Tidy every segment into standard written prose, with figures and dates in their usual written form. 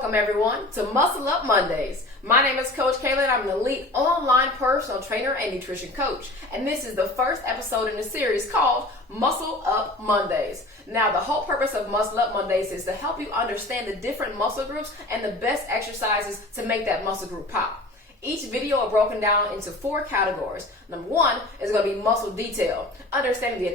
Welcome everyone to Muscle Up Mondays. My name is Coach Cailah and I'm an elite online personal trainer and nutrition coach. And this is the first episode in the series called Muscle Up Mondays. Now the whole purpose of Muscle Up Mondays is to help you understand the different muscle groups and the best exercises to make that muscle group pop. Each video are broken down into 4 categories. Number 1 is going to be muscle detail, understanding the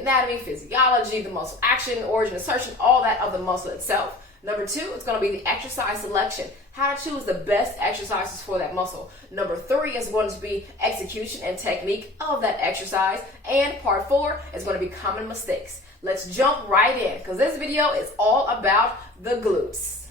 anatomy, physiology, the muscle action, origin, insertion, all that of the muscle itself. Number 2 is going to be the exercise selection, how to choose the best exercises for that muscle. Number 3 is going to be execution and technique of that exercise. And part 4 is going to be common mistakes. Let's jump right in because this video is all about the glutes.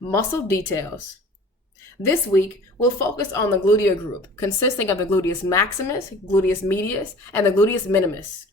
Muscle details. This week, we'll focus on the gluteal group, consisting of the gluteus maximus, gluteus medius, and the gluteus minimus.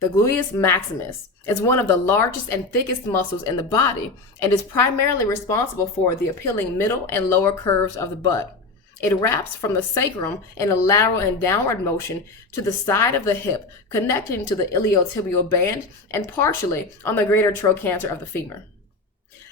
The gluteus maximus is one of the largest and thickest muscles in the body and is primarily responsible for the appealing middle and lower curves of the butt. It wraps from the sacrum in a lateral and downward motion to the side of the hip, connecting to the iliotibial band and partially on the greater trochanter of the femur.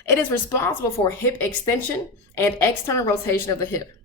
It is responsible for hip extension and external rotation of the hip.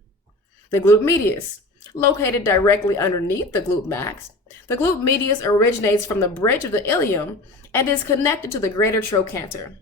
The glute medius, located directly underneath the glute max, the glute medius originates from the bridge of the ilium and is connected to the greater trochanter.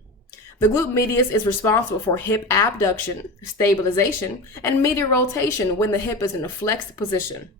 The glute medius is responsible for hip abduction, stabilization, and medial rotation when the hip is in a flexed position.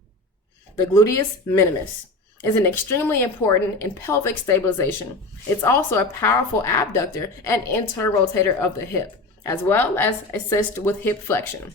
The gluteus minimus is an extremely important in pelvic stabilization. It's also a powerful abductor and internal rotator of the hip, as well as assist with hip flexion.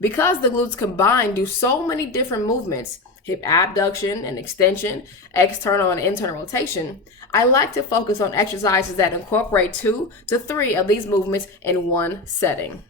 Because the glutes combined do so many different movements, hip abduction and extension, external and internal rotation, I like to focus on exercises that incorporate 2 to 3 of these movements in one setting.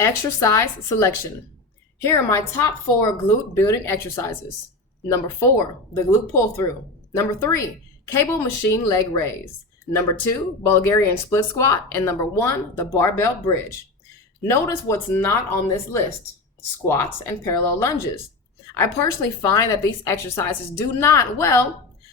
Exercise selection. Here are my top 4 glute building exercises. Number 4, the glute pull through. Number 3, cable machine leg raise. Number 2, Bulgarian split squat. And number 1, the barbell bridge. Notice what's not on this list: squats and parallel lunges. I personally find that these exercises do not,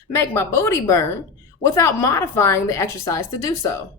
make my booty burn without modifying the exercise to do so.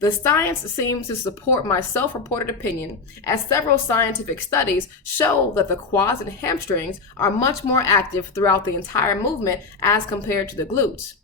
The science seems to support my self-reported opinion, as several scientific studies show that the quads and hamstrings are much more active throughout the entire movement as compared to the glutes.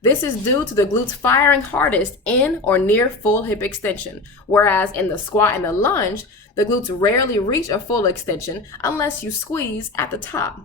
This is due to the glutes firing hardest in or near full hip extension, whereas in the squat and the lunge, the glutes rarely reach a full extension unless you squeeze at the top.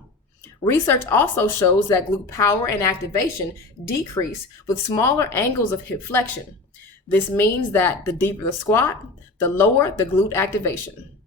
Research also shows that glute power and activation decrease with smaller angles of hip flexion. This means that the deeper the squat, the lower the glute activation.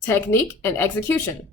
Technique and execution.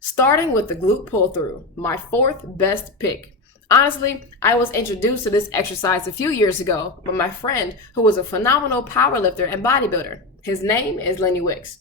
Starting with the glute pull through, my 4th best pick. Honestly, I was introduced to this exercise a few years ago by my friend who was a phenomenal powerlifter and bodybuilder. His name is Lenny Wicks.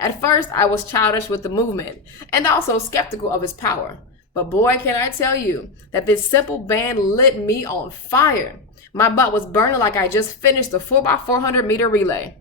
At first, I was childish with the movement and also skeptical of his power. But boy, can I tell you that this simple band lit me on fire. My butt was burning like I just finished a 4x400 meter relay.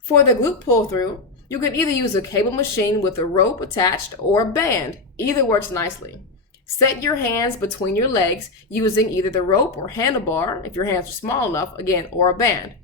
For the glute pull through, you can either use a cable machine with a rope attached or a band. Either works nicely. Set your hands between your legs using either the rope or handlebar, if your hands are small enough, again, or a band.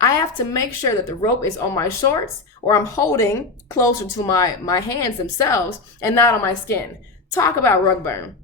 I have to make sure that the rope is on my shorts or I'm holding closer to my hands themselves and not on my skin. Talk about rug burn.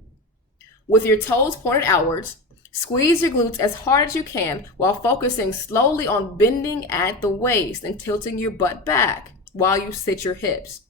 With your toes pointed outwards, squeeze your glutes as hard as you can while focusing slowly on bending at the waist and tilting your butt back while you sit your hips.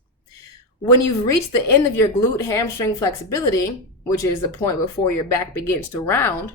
When you've reached the end of your glute hamstring flexibility, which is the point before your back begins to round,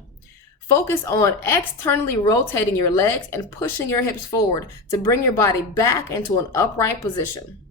focus on externally rotating your legs and pushing your hips forward to bring your body back into an upright position.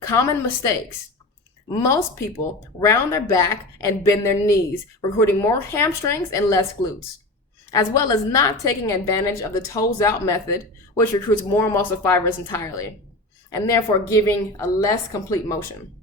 Common mistakes. Most people round their back and bend their knees, recruiting more hamstrings and less glutes, as well as not taking advantage of the toes out method, which recruits more muscle fibers entirely, and therefore giving a less complete motion.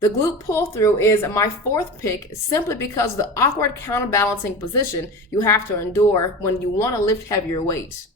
The glute pull through is my 4th pick simply because of the awkward counterbalancing position you have to endure when you want to lift heavier weights.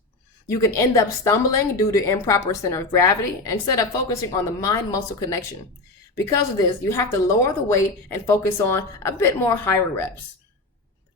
You can end up stumbling due to improper center of gravity instead of focusing on the mind-muscle connection. Because of this, you have to lower the weight and focus on a bit more higher reps.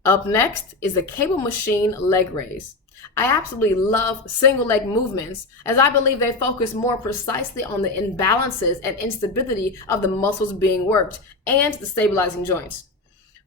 Up next is the cable machine leg raise. I absolutely love single leg movements as I believe they focus more precisely on the imbalances and instability of the muscles being worked and the stabilizing joints.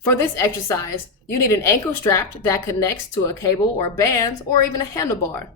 For this exercise, you need an ankle strap that connects to a cable or band or even a handlebar.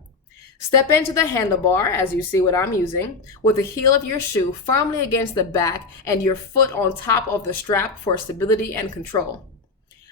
Step into the handlebar, as you see what I'm using, with the heel of your shoe firmly against the back and your foot on top of the strap for stability and control.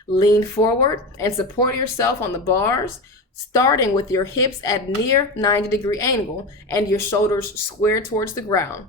Lean forward and support yourself on the bars, starting with your hips at near 90-degree angle and your shoulders square towards the ground.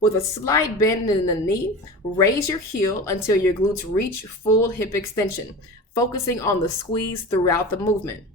With a slight bend in the knee, raise your heel until your glutes reach full hip extension, focusing on the squeeze throughout the movement.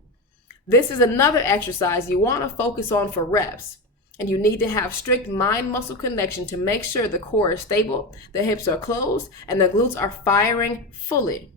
This is another exercise you want to focus on for reps, and you need to have strict mind-muscle connection to make sure the core is stable, the hips are closed, and the glutes are firing fully.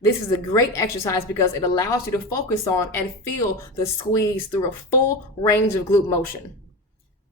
This is a great exercise because it allows you to focus on and feel the squeeze through a full range of glute motion.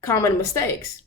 Common mistakes: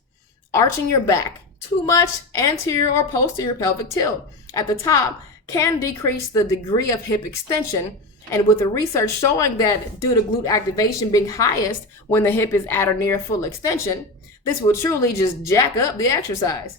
arching your back, too much anterior or posterior pelvic tilt at the top can decrease the degree of hip extension, and with the research showing that due to glute activation being highest when the hip is at or near full extension, this will truly just jack up the exercise.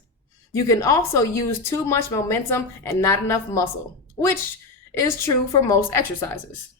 You can also use too much momentum and not enough muscle, which is true for most exercises.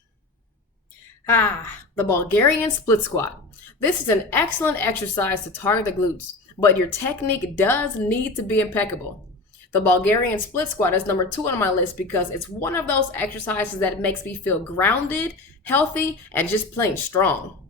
The Bulgarian split squat. This is an excellent exercise to target the glutes, but your technique does need to be impeccable. The Bulgarian split squat is number 2 on my list because it's one of those exercises that makes me feel grounded, healthy, and just plain strong.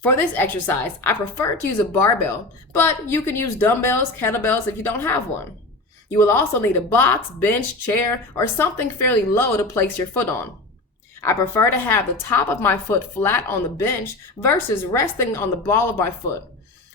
For this exercise, I prefer to use a barbell, but you can use dumbbells, kettlebells if you don't have one. You will also need a box, bench, chair, or something fairly low to place your foot on. I prefer to have the top of my foot flat on the bench versus resting on the ball of my foot.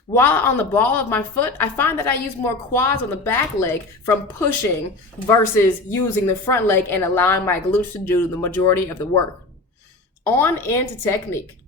While on the ball of my foot, I find that I use more quads on the back leg from pushing versus using the front leg and allowing my glutes to do the majority of the work. On into technique.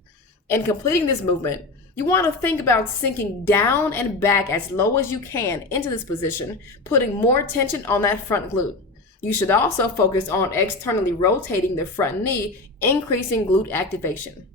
In completing this movement, you want to think about sinking down and back as low as you can into this position, putting more tension on that front glute. You should also focus on externally rotating the front knee, increasing glute activation.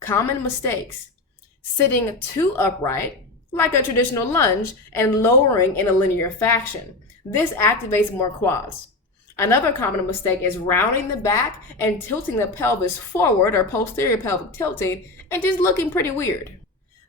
Common mistakes: sitting too upright, like a traditional lunge, and lowering in a linear fashion. This activates more quads. Another common mistake is rounding the back and tilting the pelvis forward or posterior pelvic tilting and just looking pretty weird.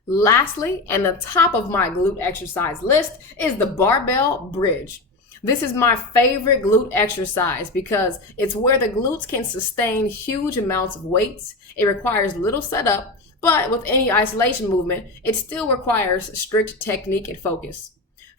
Lastly, and the top of my glute exercise list is the Barbell Bridge. This is my favorite glute exercise because it's where the glutes can sustain huge amounts of weights. It requires little setup, but with any isolation movement, it still requires strict technique and focus.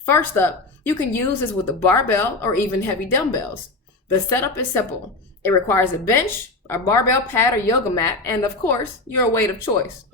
First up, you can use this with a barbell or even heavy dumbbells. The setup is simple. It requires a bench, a barbell pad or yoga mat, and of course, your weight of choice.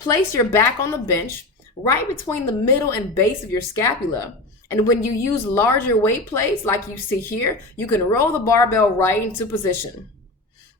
Place your back on the bench, right between the middle and base of your scapula. And when you use larger weight plates like you see here, you can roll the barbell right into position.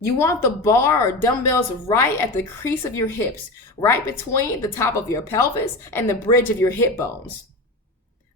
You want the bar or dumbbells right at the crease of your hips, right between the top of your pelvis and the bridge of your hip bones.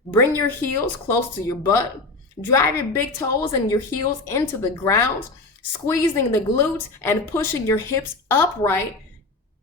Bring your heels close to your butt. Drive your big toes and your heels into the ground, squeezing the glutes and pushing your hips upright,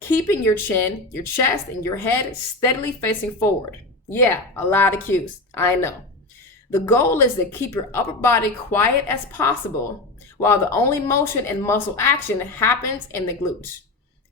keeping your chin, your chest, and your head steadily facing forward. Yeah, a lot of cues, I know. The goal is to keep your upper body quiet as possible while the only motion and muscle action happens in the glutes.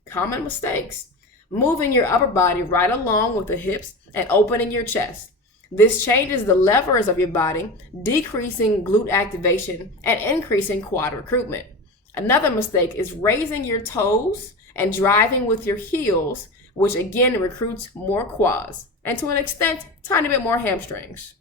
Common mistakes: moving your upper body right along with the hips and opening your chest. This changes the levers of your body, decreasing glute activation and increasing quad recruitment. Another mistake is raising your toes and driving with your heels, which again recruits more quads and to an extent, tiny bit more hamstrings.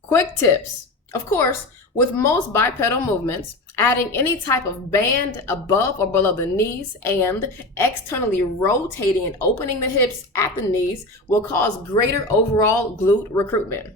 Quick tips. Of course, with most bipedal movements, adding any type of band above or below the knees and externally rotating and opening the hips at the knees will cause greater overall glute recruitment.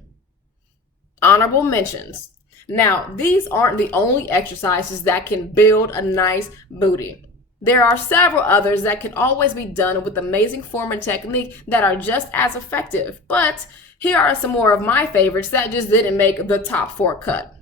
Honorable mentions. Now, these aren't the only exercises that can build a nice booty. There are several others that can always be done with amazing form and technique that are just as effective, but here are some more of my favorites that just didn't make the top 4 cut.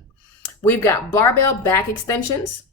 We've got barbell back extensions,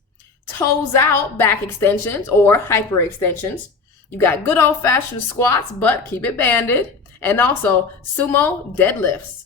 toes out back extensions or hyper extensions. You got good old-fashioned squats, but keep it banded, and also sumo deadlifts.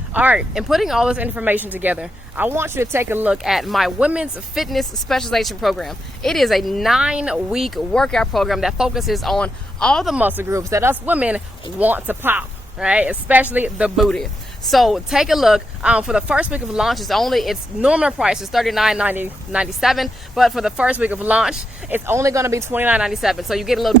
All right, and putting all this information together, I want you to take a look at my women's fitness specialization program. It is a 9-week workout program that focuses on all the muscle groups that us women want to pop, right? Especially the booty. So take a look. For the first week of launch, its normal price is $39.97, but for the first week of launch, it's only going to be $29.97. So you get a little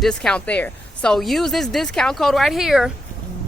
discount there. So use this discount code right here,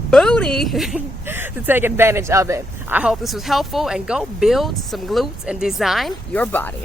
booty, to take advantage of it. I hope this was helpful, and go build some glutes and design your body.